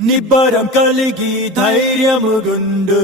నిబ్బరం కలిగి ధైర్యముగుండు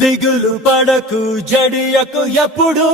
దిగులు పడకు జడియకు ఎప్పుడు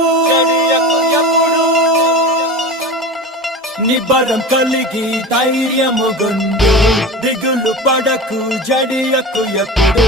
నిబ్బరం కలిగి ధైర్యముగుండు దిగులు పడకు జడియకు ఎప్పుడు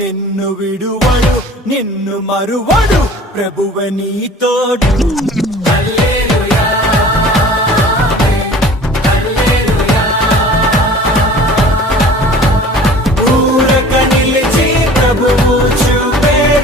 నిన్ను విడువడు నిన్ను మరువడు ప్రభువే నీ తోడు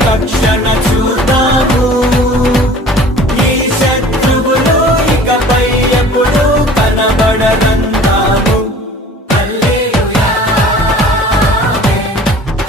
రక్షణ చూద్దాము ఈ శత్రువులు ఇకపై ఎప్పుడు కనబడరందాము హల్లెలూయా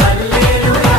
హల్లెలూయా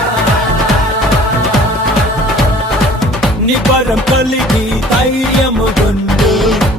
నిబ్బరం కలిగి ధైర్యముగుండు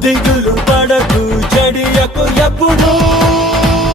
దిగులు పడకు జడియకు ఎప్పుడు